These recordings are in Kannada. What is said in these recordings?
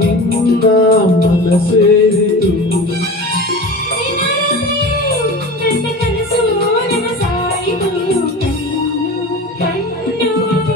ನಿನ್ನ ಮನಸೇರಿತು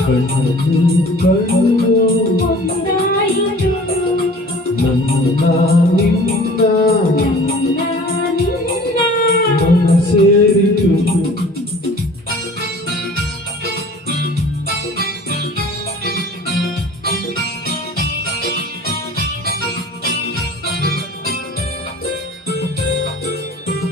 ಕಣ್ಣು ನನ್ನ ನಿನ್ನ ಮನಸೇರಿತು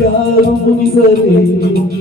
ಯಾರು ಮುನಿದರೆ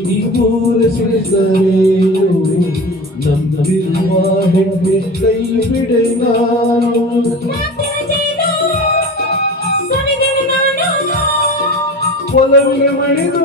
ಈ ಪೂರೈಸಿದರೇನು ನಂಬಿರುವ ಹೆಣ್ಣೆ ಕೈ ಬಿಡೆ ನಾನು ಒಲವಿಗೆ ಮಣಿದು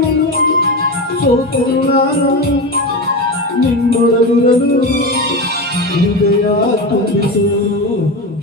ಸೋತರು ನಾನು ನಿನ್ನೊಳಗಿರಲು ಹೃದಯ ತುಂಬಿಸು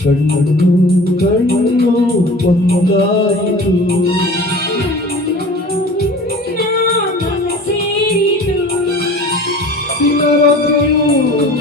ಕಣ್ಣು ಕಣ್ಣು ಒಂದಾಯಿತು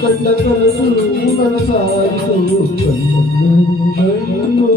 ಕಂಡ ಕನಸು ನನಸಾಯಿತು ಕಣ್ಣು ಕಣ್ಣು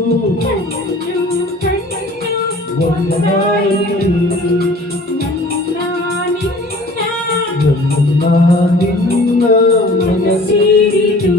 ಒಂದಾಯಿತು ನನ್ನ ನಿನ್ನ ಮನಸೇರಿತು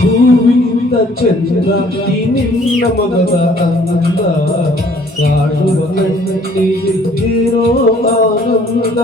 ಹೂವಿನಿಂದ ಚಂದ್ರ ಈ ನಿನ್ನ ಮಗದ ಅಂದ ಕಾಡುವ ಕಣ್ಣಿಗೆ ಇರೋ ಆನಂದ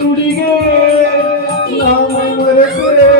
ನುಡಿಗೆ ನಾವು ಮರೆತರೆ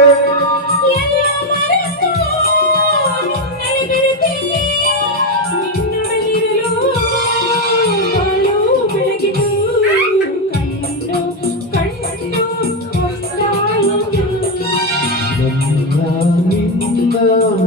ನಿನ್ನ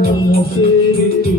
ಮನಸೇರಿತು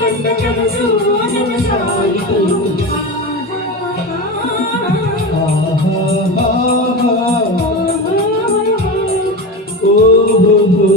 ಕಂಡ ಕನಸು ನನಸಾಯಿತು ಓಹೋ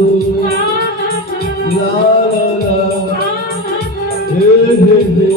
ಲಾ ಲಾ ಹೇ ಹೇ ಹೇ